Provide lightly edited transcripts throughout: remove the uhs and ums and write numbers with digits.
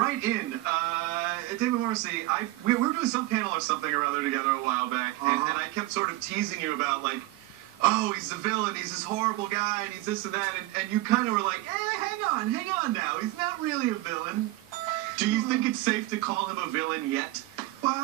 right in. David Morrissey, we were doing some panel or something or other together a while back, and I kept sort of teasing you about, like, oh, he's the villain, he's this horrible guy, and he's this and that, and you kind of were like, hang on now, he's not really a villain. Do you think it's safe to call him a villain yet? Well,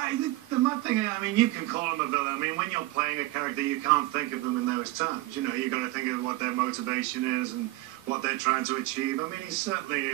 the mad thing, I mean, you can call him a villain. I mean, when you're playing a character, you can't think of them in those terms. You know, you've got to think of what their motivation is and what they're trying to achieve. I mean, he's certainly,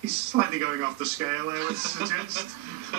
he's slightly going off the scale, I would suggest.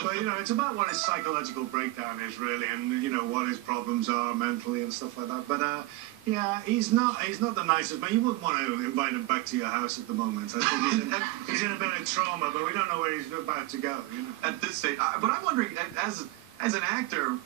But, you know, it's about what his psychological breakdown is, really, and, you know, what his problems are mentally and stuff like that. But, yeah, he's not the nicest man. You wouldn't want to invite him back to your house at the moment. I think he's in a bit of trauma, but we don't know where he's about to go, you know. At this stage. But I'm wondering, as an actor,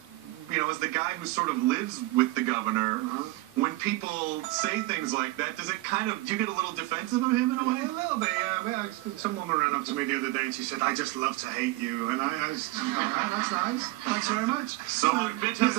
you know, as the guy who sort of lives with the governor, when people say things like that, do you get a little defensive of him in a way? A little bit, yeah. Some woman ran up to me the other day and she said, "I just love to hate you." And I was, that's nice. Thanks very much. So bitches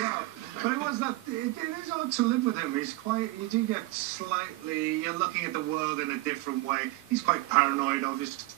yeah. But it was that, it is odd to live with him. He's quite, you do get slightly, you're looking at the world in a different way. He's quite paranoid, obviously.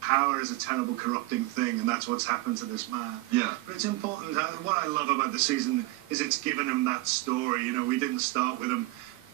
Power is a terrible, corrupting thing, and that's what's happened to this man. Yeah. But it's important. What I love about the season is it's given him that story. You know, we didn't start with him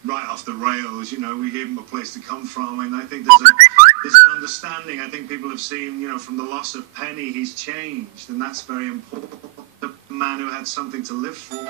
right off the rails. You know, we gave him a place to come from, and I think there's an understanding. I think people have seen, you know, from the loss of Penny, he's changed, and that's very important. The man who had something to live for.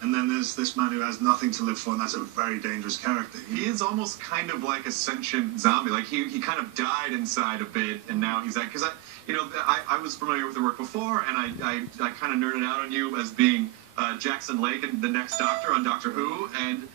And then there's this man who has nothing to live for, and that's a very dangerous character. He is almost kind of like a sentient zombie. Like, he kind of died inside a bit, and now he's like, because I was familiar with the work before, and I kind of nerded out on you as being Jackson Lake and the next Doctor on Doctor Who, and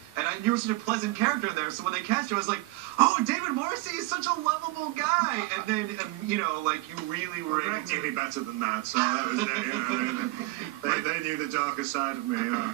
you were such a pleasant character in there, so when they cast you, I was like, oh, David Morrissey is such a lovable guy, and then, you know, like, you really were able to... Really better than that, so that was it, you know, they knew the darker side of me, you know.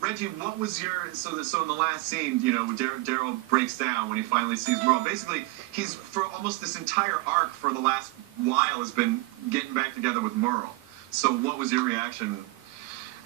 Reggie, what was your, so in the last scene, you know, Daryl breaks down when he finally sees Merle. Basically, he's, for almost this entire arc for the last while, has been getting back together with Merle. So what was your reaction?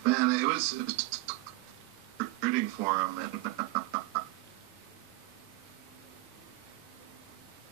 Man, it was rooting for him, and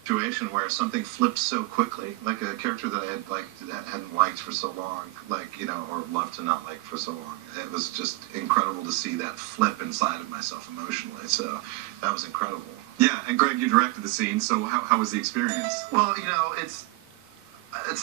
situation where something flips so quickly, like a character that I hadn't liked for so long, like, you know, or loved to not like for so long. It was just incredible to see that flip inside of myself emotionally. So that was incredible. Yeah, and Greg, you directed the scene. So how was the experience? Well, you know, it's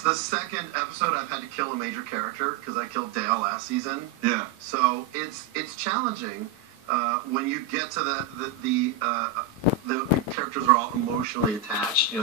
the second episode I've had to kill a major character because I killed Dale last season. Yeah. So it's challenging when you get to the characters are all emotionally attached. You know,